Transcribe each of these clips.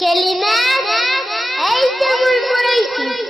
كلمات هيثم القريشي.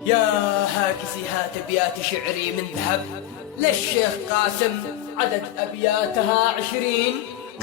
يا هاكسي هات أبيات شعري من ذهب للشيخ قاسم، عدد أبياتها 20.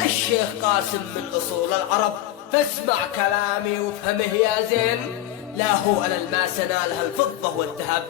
الشيخ قاسم من أصول العرب، فاسمع كلامي وافهمه يا زين. لا هو أنا الماس أنالها الفضة والذهب،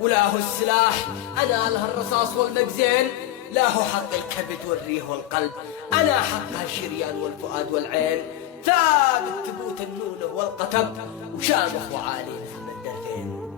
ولا هو السلاح أنالها الرصاص والمجزين. لا هو حق الكبد والريح والقلب، أنا حقها الشريان والفؤاد والعين. ثابت ثبوت النونه والقتب، وشامخ وعالي مثل الدرفين.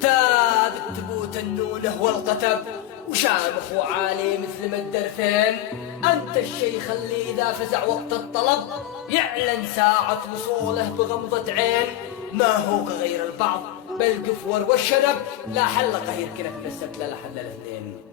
ثابت ثبوت النونه والقتب، وشامخ وعالي مثل ما الدرفين. أنت الشيخ اللي إذا فزع وقت الطلب يعلن ساعة وصوله بغمضة عين. ما هو كغير البعض بالقفور والشنب، لا حلقه يركنك من السبت لا حل الاثنين.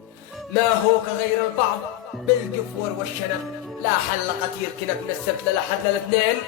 ما هو كغير البعض بالقفور والشنب، لا حلقت يركنك من السبت لا حل الاثنين.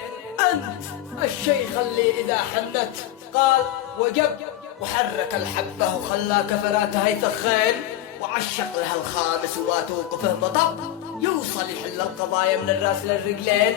أنت الشيخ اللي إذا حنت قال وجب، وحرك الحبة وخلى كفراتها يثخين، وعشق لها الخامس وما توقفه مطب، يوصل يحل القضايا من الراس للرجلين.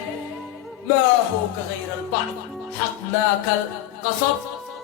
ما هو كغير البعض حق ماكل قصب،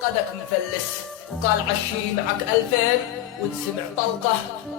قدك مفلس وقال عشي معك 2000، وانسمع طلقه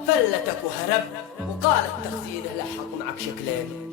فلتك وهرب، وقال التخزينه لحق معك شكلين.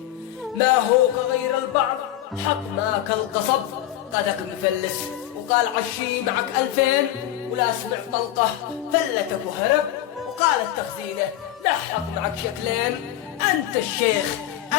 ما هو كغير البعض حق ماكل قصب، قدك مفلس وقال عشي معك 2000، ولا سمع طلقه فلتك وهرب، وقال التخزينه لحق معك شكلين. أنت الشيخ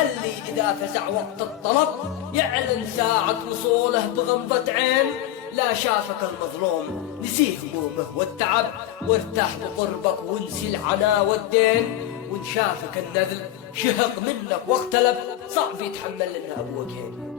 اللي إذا فزع وقت الطلب يعلن ساعة وصوله بغمضة عين. لا شافك المظلوم نسيه همومه والتعب، وارتاح بقربك ونسي العنا والدين. وان شافك النذل شهق منك واختلف، صعب يتحمل لنا أبوكين.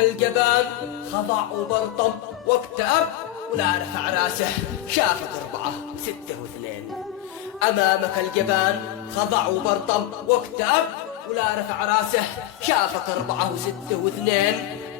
الجبان خضع وبرطم واكتئب، ولا رفع راسه شافك 4 6 و2. أمامك الجبان خضع وبرطم واكتئب، ولا رفع راسه شافك 4 و6 و2.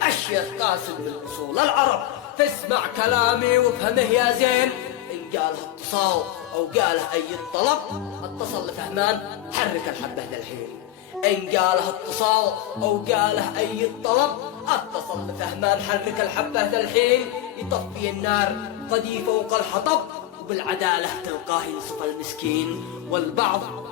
الشيخ قاسم من أصول العرب، فاسمع كلامي وافهمه يا زين. إن قاله اتصال أو قاله أي الطلب، اتصل لفهمان حرك الحبة للحين. إن قاله اتصال أو قاله أي الطلب، اتصل لفهمان حرك الحبة للحين. يطفي النار قدي فوق الحطب، وبالعدالة تلقاه ينصف المسكين. والبعض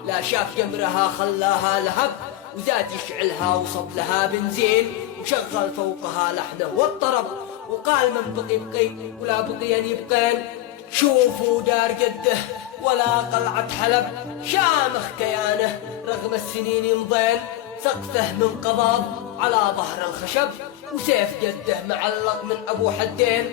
لا شاف جمرها خلاها لهب، وزاد يشعلها وصب لها بنزين، وشغل فوقها لحنه والطرب، وقال من بقي بقي ولا بقيا يبقين. شوفوا دار جده ولا قلعة حلب، شامخ كيانه رغم السنين يمضين. سقفه من قضاب على ظهر الخشب، وسيف جده معلق من أبو حدين.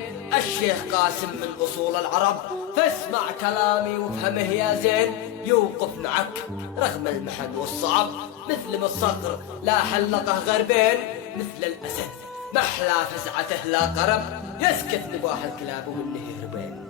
الشيخ قاسم من أصول العرب، فاسمع كلامي وافهمه يا زين. يوقف معك رغم المحن والصعب، مثل ما الصقر لا حلقه غربين. مثل الأسد محلى فزعته لا قرب، يسكت نباح الكلاب ومنه يهربين.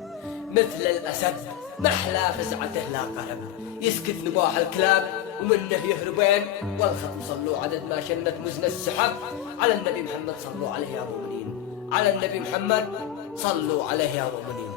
مثل الأسد محلى فزعته لا قرب، يسكت نباح الكلاب ومنه يهربين. والختم صلوا عدد ما شنت مزن السحب، على النبي محمد صلوا عليه يا مؤمنين. على النبي محمد صلوا عليه يا مؤمنين.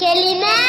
كلمات